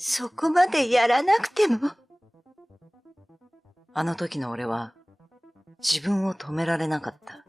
そこまでやらなくても。あの時の俺は自分を止められなかった。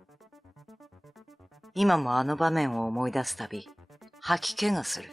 今もあの場面を思い出すたび吐き気がする。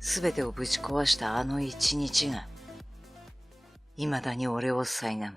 すべてをぶち壊したあの一日が未だに俺を苛む。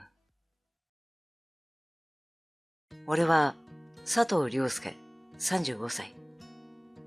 俺は佐藤亮介35歳。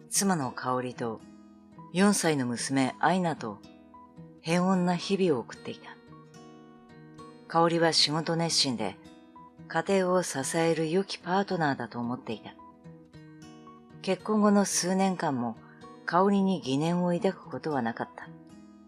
妻の香織と4歳の娘愛菜と平穏な日々を送っていた。香織は仕事熱心で家庭を支える良きパートナーだと思っていた。結婚後の数年間も香織に疑念を抱くことはなかった。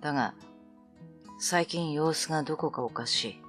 だが、最近様子がどこかおかしい。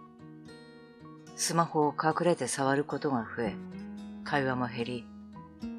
スマホを隠れて触ることが増え、会話も減り、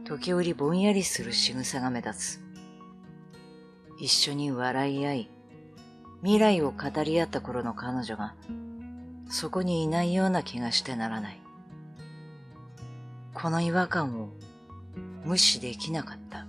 時折ぼんやりする仕草が目立つ。一緒に笑い合い、未来を語り合った頃の彼女が、そこにいないような気がしてならない。この違和感を無視できなかった。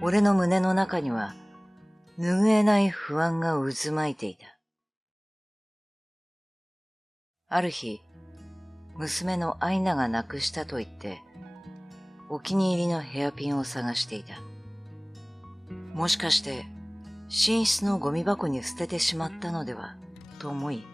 俺の胸の中には拭えない不安が渦巻いていた。ある日、娘の愛菜が亡くしたと言って、お気に入りのヘアピンを探していた。もしかして寝室のゴミ箱に捨ててしまったのではと思い、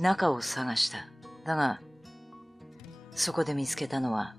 中を探した。だが、そこで見つけたのは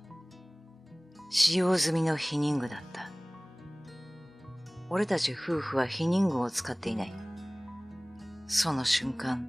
使用済みの避妊具だった。俺たち夫婦は避妊具を使っていない。その瞬間、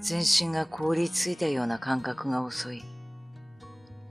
全身が凍りついたような感覚が襲い、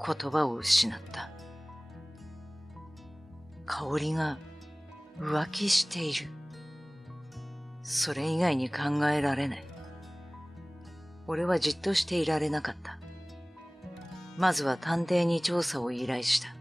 言葉を失った。香織が浮気している。それ以外に考えられない。俺はじっとしていられなかった。まずは探偵に調査を依頼した。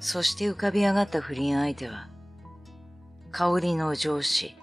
そして浮かび上がった不倫相手は、香織の上司、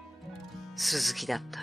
鈴木だった。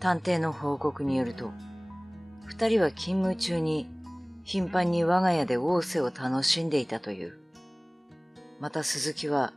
探偵の報告によると、二人は勤務中に頻繁に我が家で逢瀬を楽しんでいたという。また鈴木は、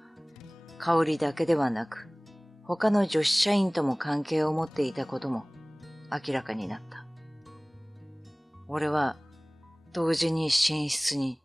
香織だけではなく、他の女子社員とも関係を持っていたことも明らかになった。俺は同時に寝室に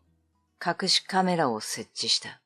隠しカメラを設置した。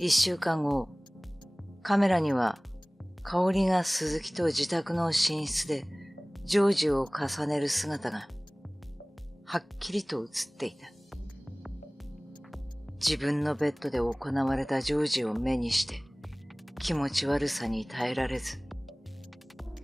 1週間後、カメラには香織が鈴木と自宅の寝室で成就を重ねる姿がはっきりと映っていた。自分のベッドで行われた成就を目にして気持ち悪さに耐えられず、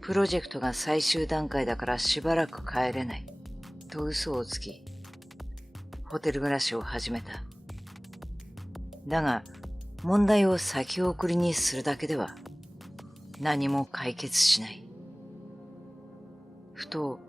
プロジェクトが最終段階だからしばらく帰れないと嘘をつき、ホテル暮らしを始めた。だが、問題を先送りにするだけでは何も解決しない。ふと、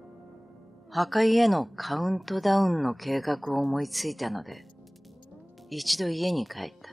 破壊へのカウントダウンの計画を思いついたので、一度家に帰った。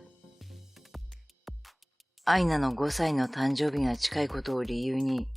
愛菜の5歳の誕生日が近いことを理由に、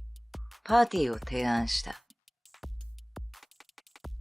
パーティーを提案した。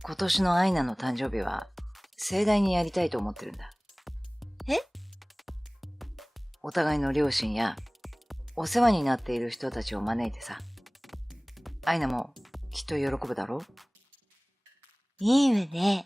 今年の愛菜の誕生日は盛大にやりたいと思ってるんだ。え？お互いの両親やお世話になっている人たちを招いてさ。愛菜もきっと喜ぶだろう？いいわね。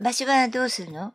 場所はどうするの？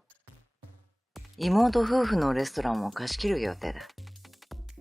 妹夫婦のレストランを貸し切る予定だ。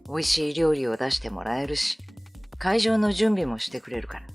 美味しい料理を出してもらえるし、会場の準備もしてくれるから。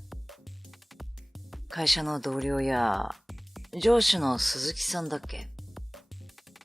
会社の同僚や上司の鈴木さんだっけ？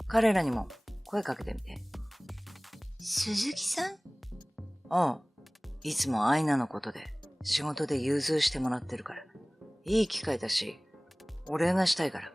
彼らにも声かけてみて。鈴木さん？ああ、いつも愛菜のことで仕事で融通してもらってるから。いい機会だし、お礼がしたいから。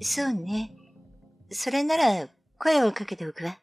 そうね。それなら声をかけておくわ。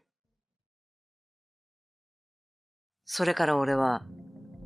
それから俺は、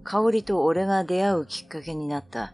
香織と俺が出会うきっかけになった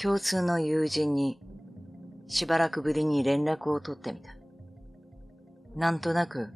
共通の友人にしばらくぶりに連絡を取ってみた。なんとなく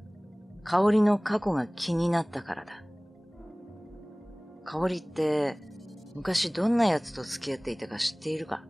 香織の過去が気になったからだ。香織って昔どんな奴と付き合っていたか知っているか？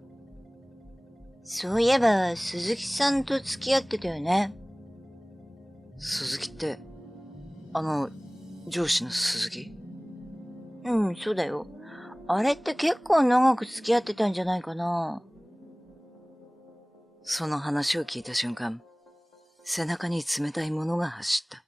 そういえば鈴木さんと付き合ってたよね。鈴木って、上司の鈴木？うん、そうだよ。あれって結構長く付き合ってたんじゃないかな。その話を聞いた瞬間、背中に冷たいものが走った。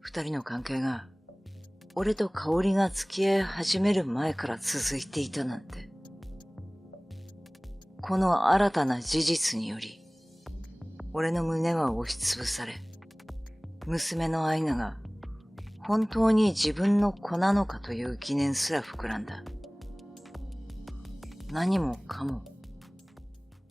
二人の関係が、俺と香織が付き合い始める前から続いていたなんて。この新たな事実により、俺の胸は押しつぶされ、娘のアイナが本当に自分の子なのかという疑念すら膨らんだ。何もかも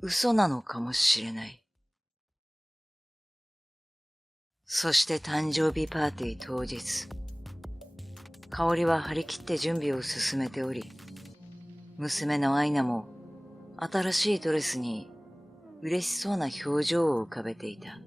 嘘なのかもしれない。そして誕生日パーティー当日、香織は張り切って準備を進めており、娘のアイナも新しいドレスに嬉しそうな表情を浮かべていた。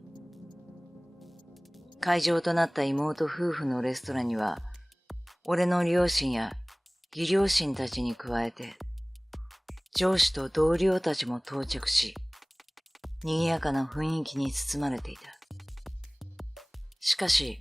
会場となった妹夫婦のレストランには、俺の両親や義両親たちに加えて、上司と同僚たちも到着し、賑やかな雰囲気に包まれていた。しかし、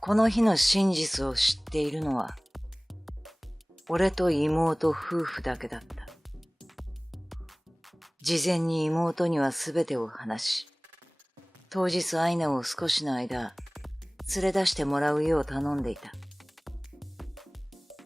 この日の真実を知っているのは、俺と妹夫婦だけだった。事前に妹にはすべてを話し、当日アイナを少しの間、連れ出してもらうよう頼んでいた。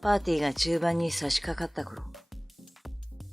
パーティーが中盤に差し掛かった頃、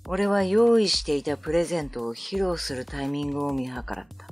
俺は用意していたプレゼントを披露するタイミングを見計らった。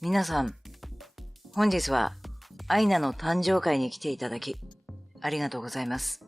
皆さん、本日はアイナの誕生会に来ていただき、ありがとうございます。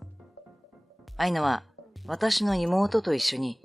アイナは私の妹と一緒に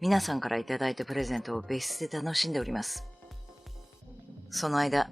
皆さんからいただいたプレゼントを別室で楽しんでおります。その間、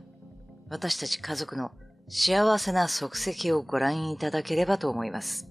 私たち家族の幸せな足跡をご覧いただければと思います。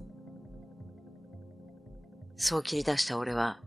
そう切り出した俺は、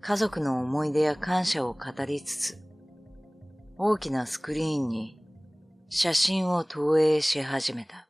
家族の思い出や感謝を語りつつ、大きなスクリーンに写真を投影し始めた。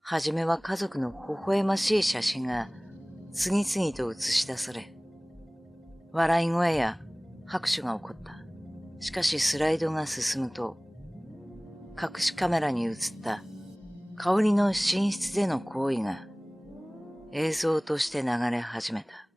はじめは家族の微笑ましい写真が次々と映し出され、笑い声や拍手が起こった。しかしスライドが進むと、隠しカメラに映った香織の寝室での行為が映像として流れ始めた。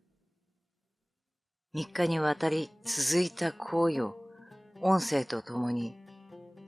3日にわたり続いた行為を音声とともに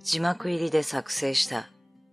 字幕入りで作成した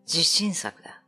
実信作だ。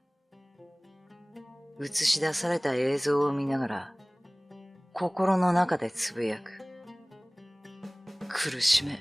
映し出された映像を見ながら心の中でつぶやく。苦しめ。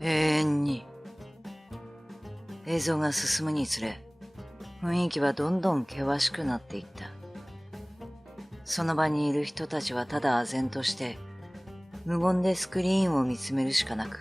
永遠に。映像が進むにつれ、雰囲気はどんどん険しくなっていった。その場にいる人たちはただ唖然として、無言でスクリーンを見つめるしかなく、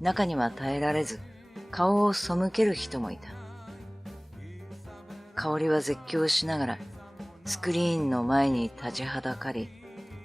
中には耐えられず、顔を背ける人もいた。香織は絶叫しながら、スクリーンの前に立ちはだかり、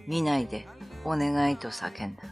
見ないでお願いと叫んだ。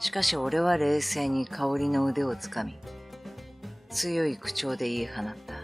しかし俺は冷静に香織の腕をつかみ、強い口調で言い放った。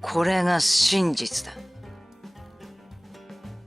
これが真実だ。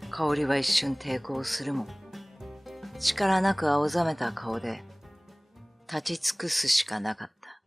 香織は一瞬抵抗するも、力なく青ざめた顔で立ち尽くすしかなかった。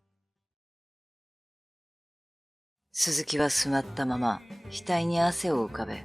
鈴木は座ったまま額に汗を浮かべ、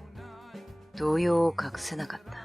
動揺を隠せなかった。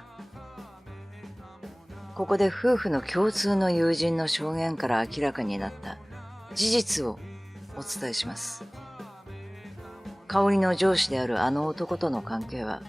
ここで夫婦の共通の友人の証言から明らかになった事実をお伝えします。香織の上司であるあの男との関係は、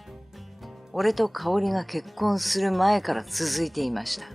俺と香織が結婚する前から続いていました。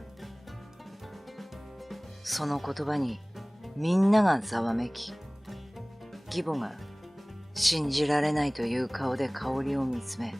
その言葉にみんながざわめき、義母が信じられないという顔で香織を見つめ、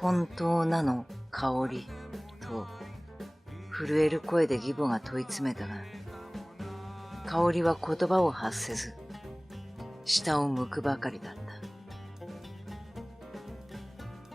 本当なの香織と震える声で義母が問い詰めたが、香織は言葉を発せず、下を向くばかりだった。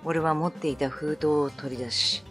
俺は持っていた封筒を取り出し、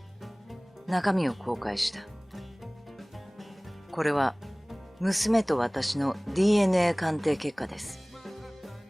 中身を公開した。これは娘と私の DNA 鑑定結果です。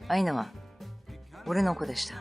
アイナは俺の子でした。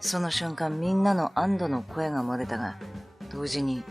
その瞬間みんなの安堵の声が漏れたが、同時に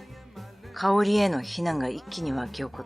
香織への非難が一気に湧き起こっ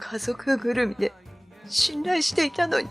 た。家族ぐるみで信頼していたのに、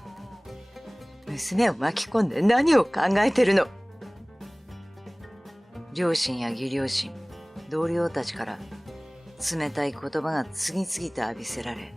娘を巻き込んで何を考えてるの。両親や義両親、同僚たちから冷たい言葉が次々と浴びせられ、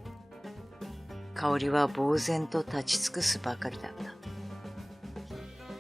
香織は呆然と立ち尽くすばかりだった。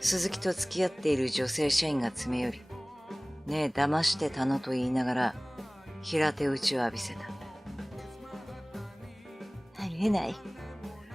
鈴木と付き合っている女性社員が詰め寄り、ねえ騙してたのと言いながら平手打ちを浴びせた。ありえない。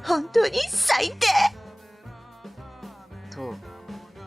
本当に最低と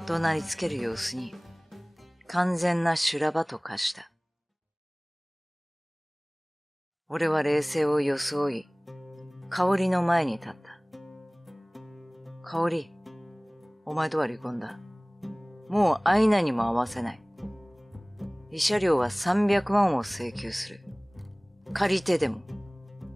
怒鳴りつける様子に完全な修羅場と化した。俺は冷静を装い、香織の前に立った。香織、お前とは離婚だ。もうアイナにも会わせない。慰謝料は300万を請求する。借り手でも、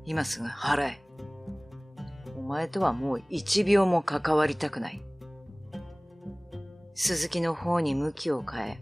今すぐ払え。お前とはもう1秒も関わりたくない。鈴木の方に向きを変え、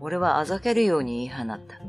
俺はあざけるように言い放った。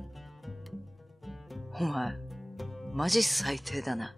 お前、マジ最低だな。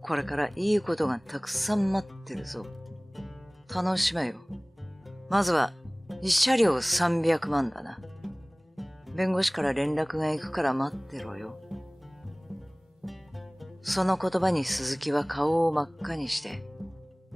これからいいことがたくさん待ってるぞ。楽しめよ。まずは、慰謝料300万だな。弁護士から連絡が行くから待ってろよ。その言葉に鈴木は顔を真っ赤にして、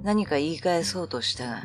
何か言い返そうとしたが、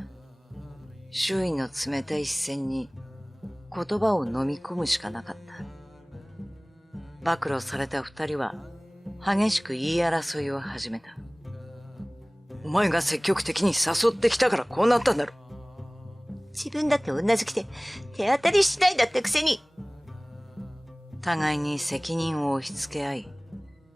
周囲の冷たい視線に言葉を飲み込むしかなかった。暴露された二人は激しく言い争いを始めた。お前が積極的に誘ってきたからこうなったんだろ。自分だって女好きで手当たり次第だったくせに。互いに責任を押し付け合い、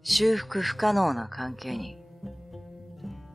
修復不可能な関係に。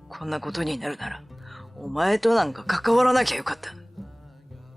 こんなことになるなら、お前となんか関わらなきゃよかった。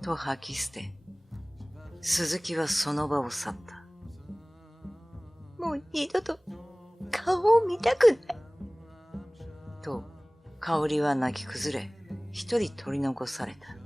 と吐き捨て、鈴木はその場を去った。もう二度と顔を見たくない。と、香織は泣き崩れ、一人取り残された。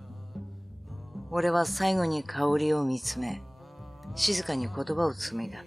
俺は最後に香織を見つめ、静かに言葉を紡いだ。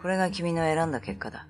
これが君の選んだ結果だ。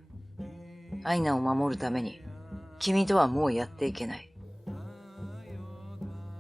アイナを守るために、君とはもうやっていけない。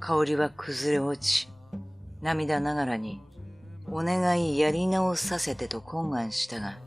香織は崩れ落ち、涙ながらに、お願いやり直させてと懇願したが、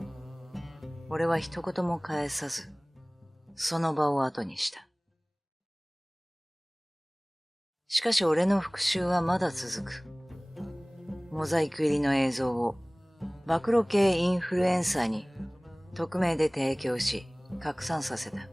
俺は一言も返さず、その場を後にした。しかし俺の復讐はまだ続く。モザイク入りの映像を暴露系インフルエンサーに匿名で提供し拡散させた。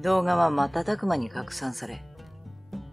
動画は瞬く間に拡散され、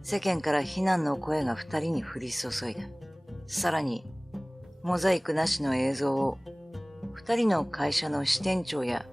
世間から非難の声が二人に降り注いだ。さらに、モザイクなしの映像を二人の会社の支店長や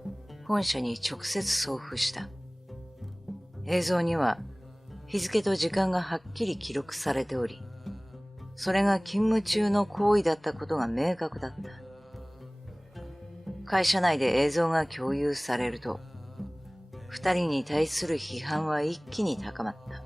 本社に直接送付した。映像には日付と時間がはっきり記録されており、それが勤務中の行為だったことが明確だった。会社内で映像が共有されると、二人に対する批判は一気に高まった。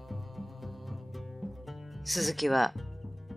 鈴木は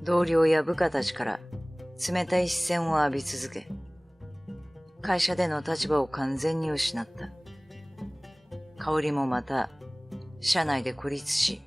同僚や部下たちから冷たい視線を浴び続け、会社での立場を完全に失った。香織もまた、社内で孤立し、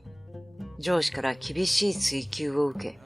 上司から厳しい追及を受け、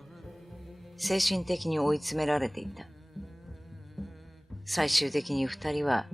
精神的に追い詰められていた。最終的に二人は、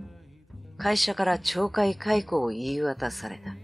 会社から懲戒解雇を言い渡された。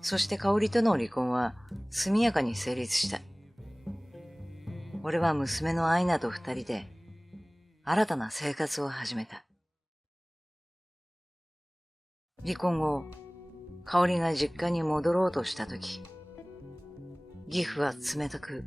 そして香織との離婚は速やかに成立した。俺は娘のアイナと二人で新たな生活を始めた。離婚後、香織が実家に戻ろうとしたとき、義父は冷たく、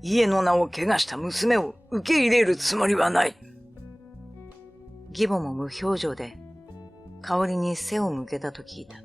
家の名を汚した娘を受け入れるつもりはない。義母も無表情で、香織に背を向けたと聞いた。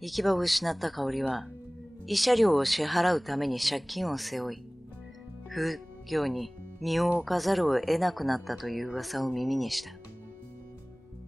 行き場を失った香織は、慰謝料を支払うために借金を背負い、風業に身を置かざるを得なくなったという噂を耳にした。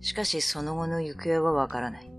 しかしその後の行方はわからない。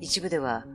一部では、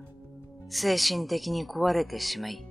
精神的に壊れてしまい、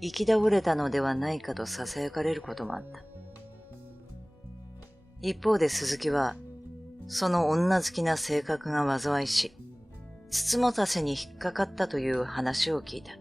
行き倒れたのではないかと囁かれることもあった。一方で鈴木は、その女好きな性格が災いし、つつもたせに引っかかったという話を聞いた。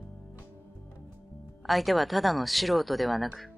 相手はただの素人ではなく、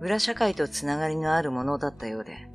裏社会とつながりのあるものだったようで、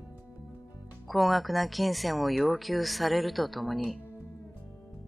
高額な金銭を要求されるとともに、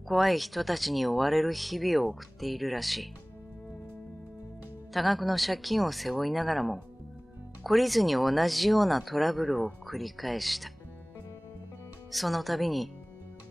怖い人たちに追われる日々を送っているらしい。多額の借金を背負いながらも、懲りずに同じようなトラブルを繰り返した。その度に、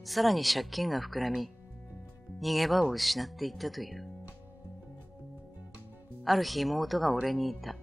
さらに借金が膨らみ、逃げ場を失っていったという。ある日妹が俺に言った。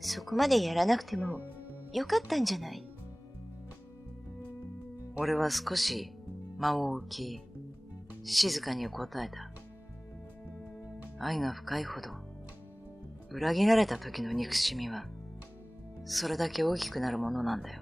そこまでやらなくてもよかったんじゃない？俺は少し間を置き、静かに答えた。愛が深いほど、裏切られた時の憎しみは、それだけ大きくなるものなんだよ。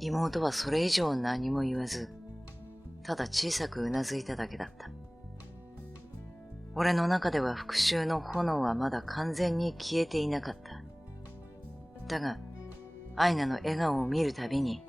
妹はそれ以上何も言わず、ただ小さくうなずいただけだった。俺の中では復讐の炎はまだ完全に消えていなかった。だが、アイナの笑顔を見るたびに、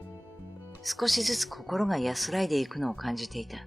少しずつ心が安らいでいくのを感じていた。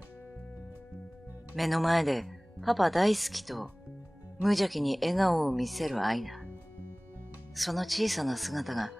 目の前でパパ大好きと無邪気に笑顔を見せるアイナ。その小さな姿が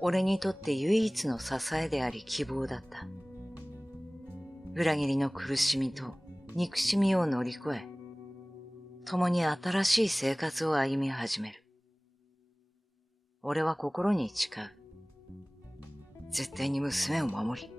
俺にとって唯一の支えであり希望だった。裏切りの苦しみと憎しみを乗り越え、共に新しい生活を歩み始める。俺は心に誓う。絶対に娘を守り、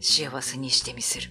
幸せにしてみせる。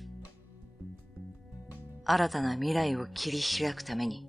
新たな未来を切り開くために、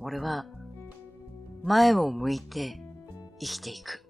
俺は前を向いて生きていく。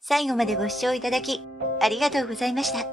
最後までご視聴いただきありがとうございました。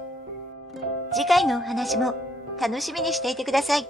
次回のお話も楽しみにしていてください。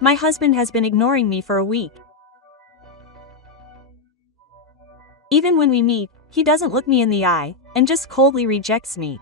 My husband has been ignoring me for a week. Even when we meet, he doesn't look me in the eye and just coldly rejects me.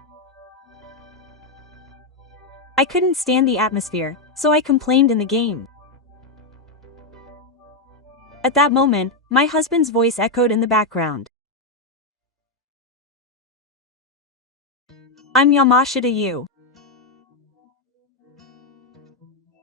I couldn't stand the atmosphere, so I complained in the game. At that moment, my husband's voice echoed in the background. I'm Yamashita Yu.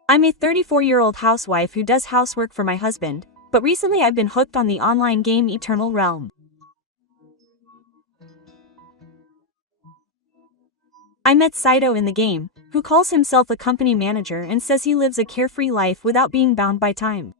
I'm a 34-year-old housewife who does housework for my husband, but recently I've been hooked on the online game Eternal Realm. I met Saito in the game, who calls himself a company manager and says he lives a carefree life without being bound by time.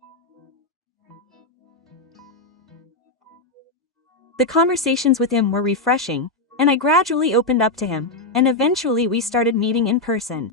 The conversations with him were refreshing, and I gradually opened up to him, and eventually we started meeting in person.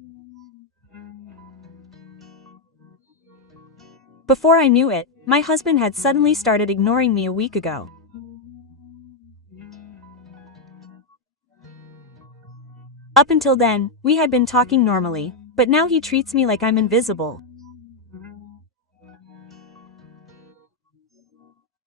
Before I knew it, my husband had suddenly started ignoring me a week ago. Up until then, we had been talking normally, but now he treats me like I'm invisible.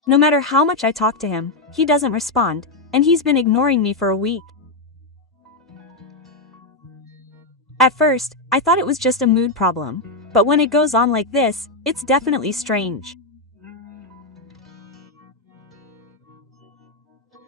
No matter how much I talk to him, he doesn't respond, and he's been ignoring me for a week. At first, I thought it was just a mood problem, but when it goes on like this, it's definitely strange.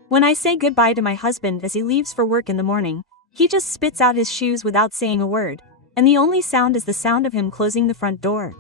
When I say goodbye to my husband as he leaves for work in the morning, he just spits out his shoes without saying a word, and the only sound is the sound of him closing the front door.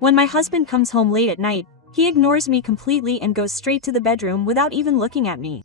When my husband comes home late at night, he ignores me completely and goes straight to the bedroom without even looking at me.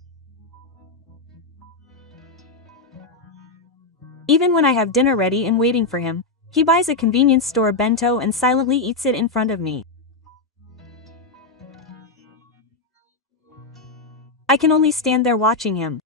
Even when I have dinner ready and waiting for him, he buys a convenience store bento and silently eats it in front of me. I can only stand there watching him.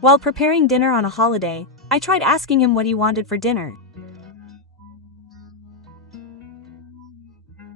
While preparing dinner on a holiday, I tried asking him what he wanted for dinner.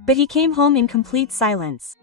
But he came home in complete silence.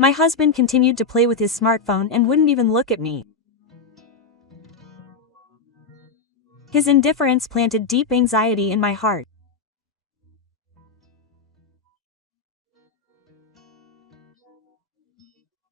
My husband continued to play with his smartphone and wouldn't even look at me. His indifference planted deep anxiety in my heart.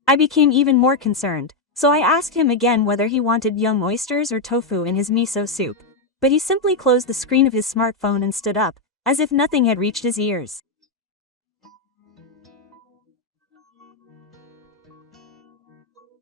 I became even more concerned, so I asked him again whether he wanted young oysters or tofu in his miso soup, but he simply closed the screen of his smartphone and stood up, as if nothing had reached his ears.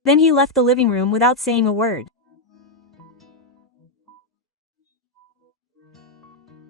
Then he left the living room without saying a word.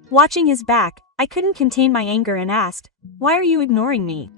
Watching his back, I couldn't contain my anger and asked, "Why are you ignoring me?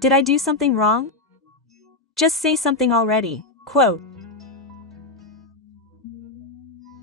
Did I do something wrong? Just say something already." Quote.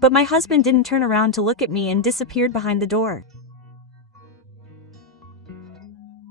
But my husband didn't turn around to look at me and disappeared behind the door.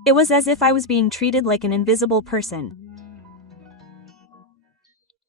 It was as if I was being treated like an invisible person.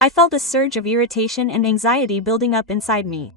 I felt a surge of irritation and anxiety building up inside me.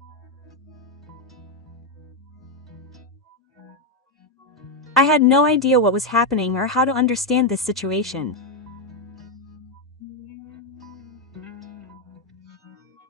I had no idea what was happening or how to understand this situation.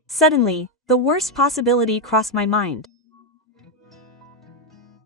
Suddenly, the worst possibility crossed my mind.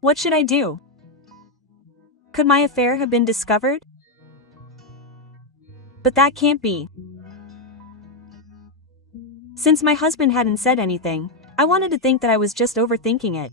What should I do? Could my affair have been discovered? But that can't be. Since my husband hadn't said anything, I wanted to think that I was just overthinking it.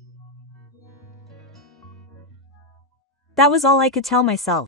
That was all I could tell myself.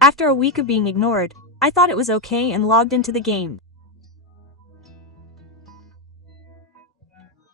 After a week of being ignored, I thought it was okay and logged into the game.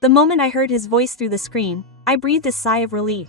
The moment I heard his voice through the screen, I breathed a sigh of relief.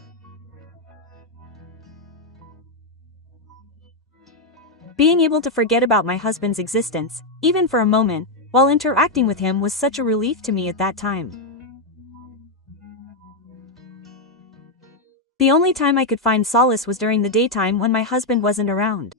Being able to forget about my husband's existence, even for a moment, while interacting with him was such a relief to me at that time. The only time I could find solace was during the daytime when my husband wasn't around.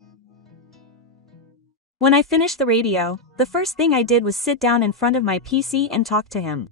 When I finished the radio, the first thing I did was sit down in front of my PC and talk to him.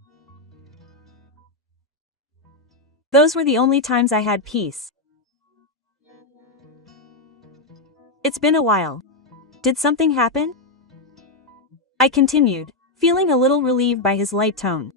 Those were the only times I had peace. It's been a while. Did something happen? I continued, feeling a little relieved by his light tone.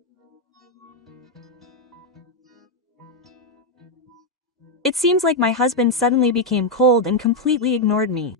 It seems like my husband suddenly became cold and completely ignored me.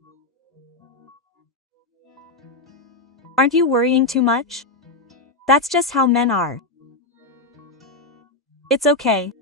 Aren't you worrying too much? That's just how men are. It's okay.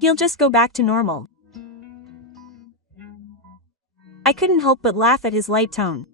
He'll just go back to normal. I couldn't help but laugh at his light tone.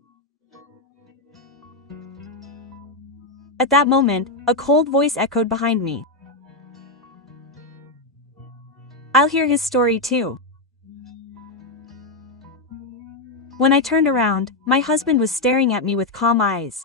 At that moment, a cold voice echoed behind me. I'll hear his story too. When I turned around, my husband was staring at me with calm eyes.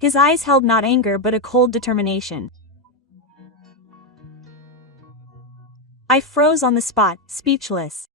His eyes held not anger but a cold determination. I froze on the spot, speechless.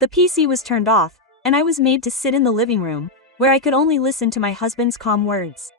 The PC was turned off, and I was made to sit in the living room, where I could only listen to my husband's calm words.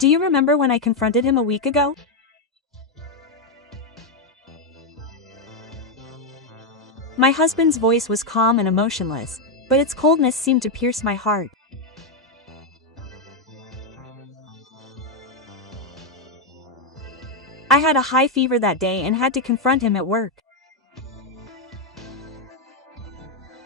Do you remember when I confronted him a week ago? My husband's voice was calm and emotionless, but its coldness seemed to pierce my heart. I had a high fever that day and had to confront him at work.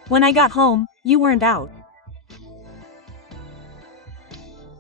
When I got home, you weren't out.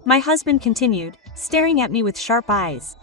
My husband continued, staring at me with sharp eyes.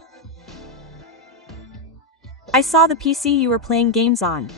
I saw the PC you were playing games on.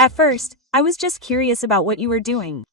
At first, I was just curious about what you were doing.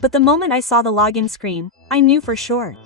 But the moment I saw the login screen, I knew for sure.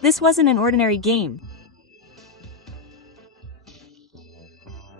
This wasn't an ordinary game.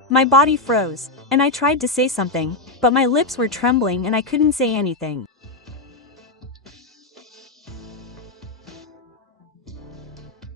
My body froze, and I tried to say something, but my lips were trembling and I couldn't say anything.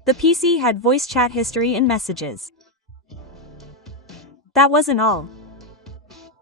The PC had voice chat history and messages. That wasn't all.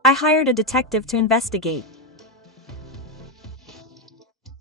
I hired a detective to investigate.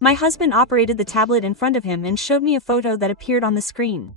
My husband operated the tablet in front of him and showed me a photo that appeared on the screen.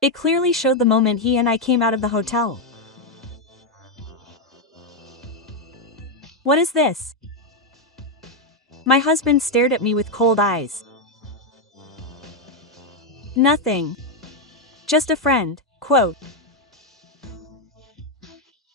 It clearly showed the moment he and I came out of the hotel. What is this? My husband stared at me with cold eyes. Nothing. Just a friend, quote.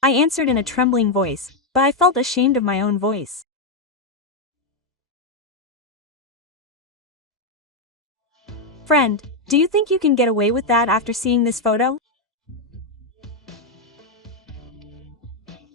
I answered in a trembling voice, but I felt ashamed of my own voice. Friend, do you think you can get away with that after seeing this photo?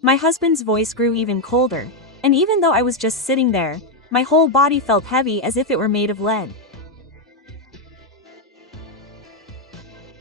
My husband's voice grew even colder, and even though I was just sitting there, my whole body felt heavy as if it were made of lead.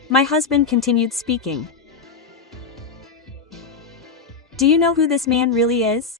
My husband continued speaking. Do you know who this man really is?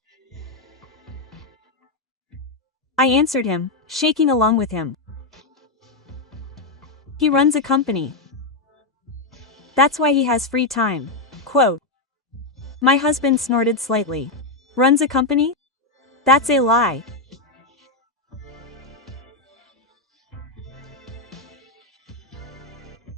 I answered him, shaking along with him. He runs a company. That's why he has free time, quote. My husband snorted slightly. Runs a company? That's a lie.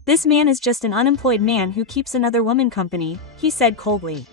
This man is just an unemployed man who keeps another woman company, he said coldly.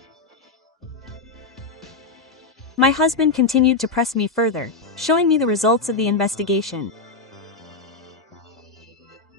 My husband continued to press me further, showing me the results of the investigation.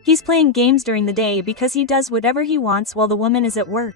He's playing games during the day because he does whatever he wants while the woman is at work.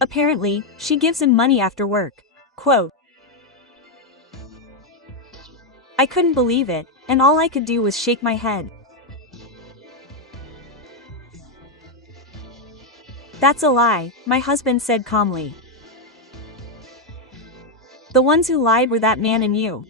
Apparently, she gives him money after work, quote. I couldn't believe it, and all I could do was shake my head. That's a lie, my husband said calmly. The ones who lied were that man and you.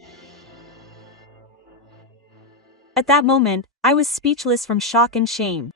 At that moment, I was speechless from shock and shame.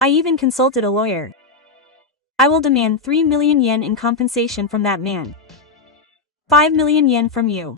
I even consulted a lawyer. I will demand 3 million yen in compensation from that man. 5 million yen from you.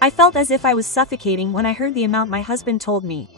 I felt as if I was suffocating when I heard the amount my husband told me.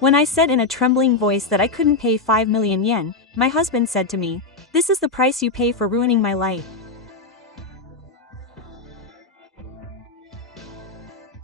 When I said in a trembling voice that I couldn't pay 5 million yen, my husband said to me, "This is the price you pay for ruining my life.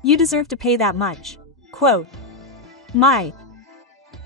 You deserve to pay that much." Quote. My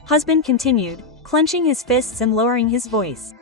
husband continued, clenching his fists and lowering his voice.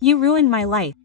You ruined my life.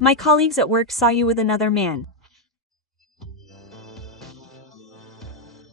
My colleagues at work saw you with another man.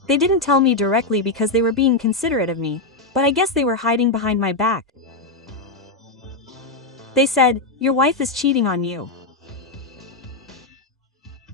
They didn't tell me directly because they were being considerate of me, but I guess they were hiding behind my back. They said, "Your wife is cheating on you."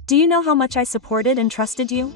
Do you know how much I supported and trusted you?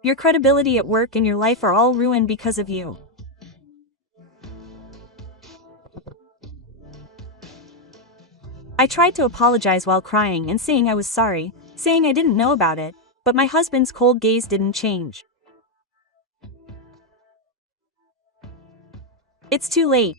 Your credibility at work and your life are all ruined because of you. I tried to apologize while crying and saying I was sorry, saying I didn't know about it, but my husband's cold gaze didn't change. It's too late.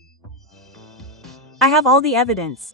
I have all the evidence.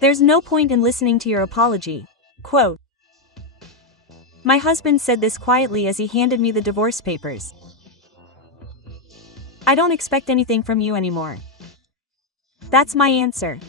There's no point in listening to your apology. Quote. My husband said this quietly as he handed me the divorce papers. I don't expect anything from you anymore. That's my answer.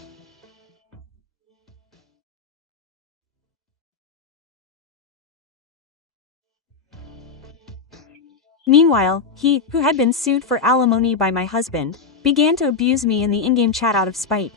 Meanwhile, he, who had been sued for alimony by my husband, began to abuse me in the in-game chat out of spite.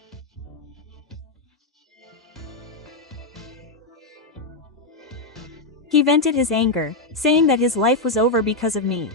He vented his anger, saying that his life was over because of me.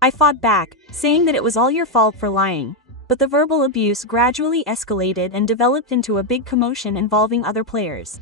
I fought back, saying that it was all your fault for lying, but the verbal abuse gradually escalated and developed into a big commotion involving other players.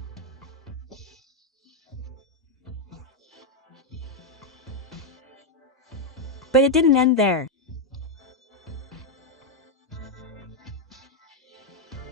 But it didn't end there.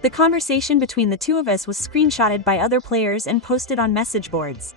The conversation between the two of us was screenshotted by other players and posted on message boards.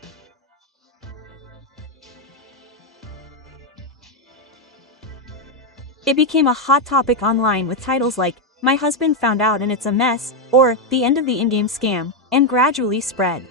It became a hot topic online with titles like, "My husband found out and it's a mess," or "The end of the in-game scam," and gradually spread.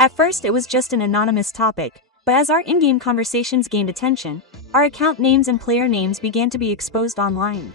At first it was just an anonymous topic, but as our in-game conversations gained attention, our account names and player names began to be exposed online.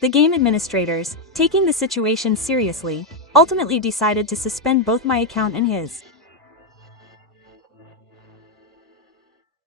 The game administrators, taking the situation seriously, ultimately decided to suspend both my account and his.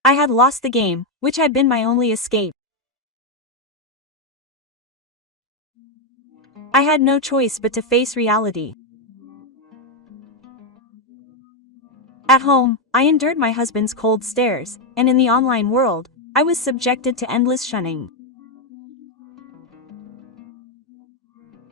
I had lost the game, which had been my only escape. I had no choice but to face reality. At home, I endured my husband's cold stares, and in the online world, I was subjected to endless shunning.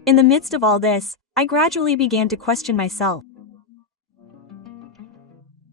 In the midst of all this, I gradually began to question myself.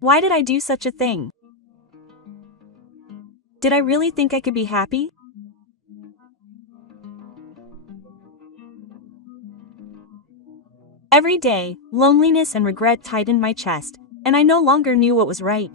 Why did I do such a thing? Did I really think I could be happy? Every day, loneliness and regret tightened my chest, and I no longer knew what was right.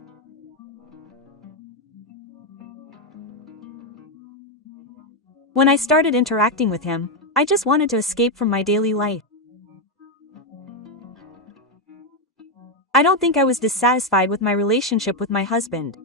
When I started interacting with him, I just wanted to escape from my daily life. I don't think I was dissatisfied with my relationship with my husband.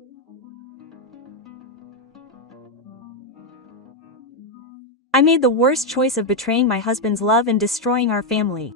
I made the worst choice of betraying my husband's love and destroying our family.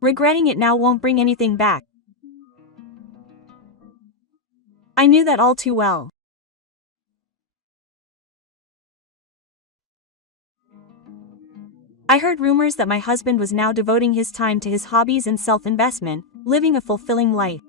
Regretting it now won't bring anything back. I knew that all too well. I heard rumors that my husband was now devoting his time to his hobbies and self-investment, living a fulfilling life.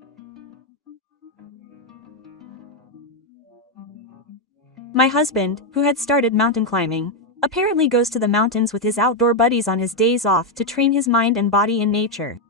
My husband, who had started mountain climbing, apparently goes to the mountains with his outdoor buddies on his days off to train his mind and body in nature.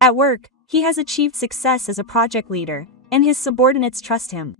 At work, he has achieved success as a project leader, and his subordinates trust him.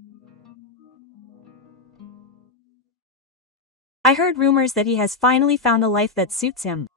I heard rumors that he has finally found a life that suits him.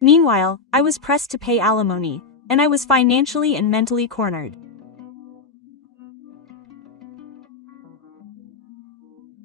Meanwhile, I was pressed to pay alimony, and I was financially and mentally cornered.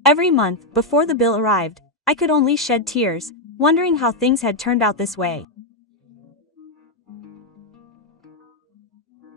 Every month, before the bill arrived, I could only shed tears, wondering how things had turned out this way.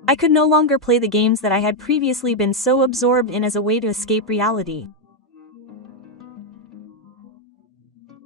I could no longer play the games that I had previously been so absorbed in as a way to escape reality.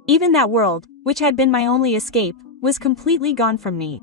Even that world, which had been my only escape, was completely gone from me.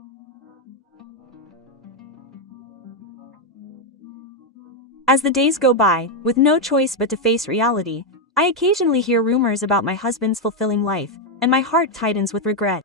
As the days go by, with no choice but to face reality, I occasionally hear rumors about my husband's fulfilling life, and my heart tightens with regret.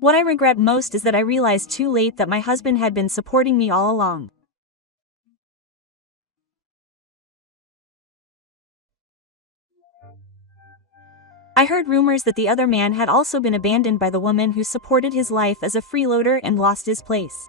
What I regret most is that I realized too late that my husband had been supporting me all along. I heard rumors that the other man had also been abandoned by the woman who supported his life as a freeloader and lost his place.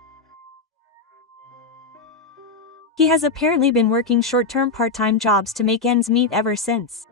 He has apparently been working short-term part-time jobs to make ends meet ever since.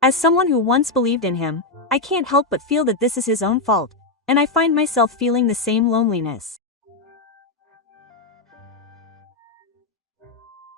As someone who once believed in him, I can't help but feel that this is his own fault, and I find myself feeling the same loneliness.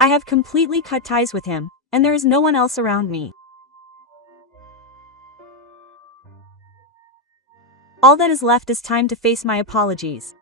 I have completely cut ties with him, and there is no one else around me. All that is left is time to face my apologies.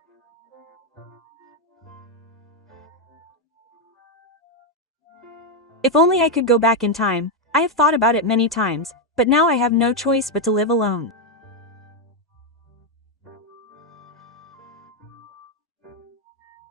If only I could go back in time. I have thought about it many times, but now I have no choice but to live alone.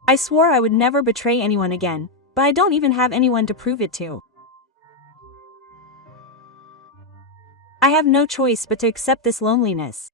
I swore I would never betray anyone again, but I don't even have anyone to prove it to. I have no choice but to accept this loneliness.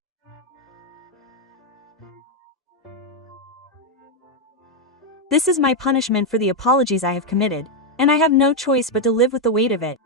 This is my punishment for the apologies I have committed, and I have no choice but to live with the weight of it.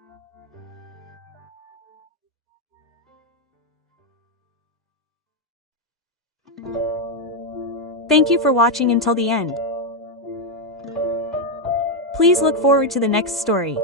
Thank you for watching until the end. Please look forward to the next story.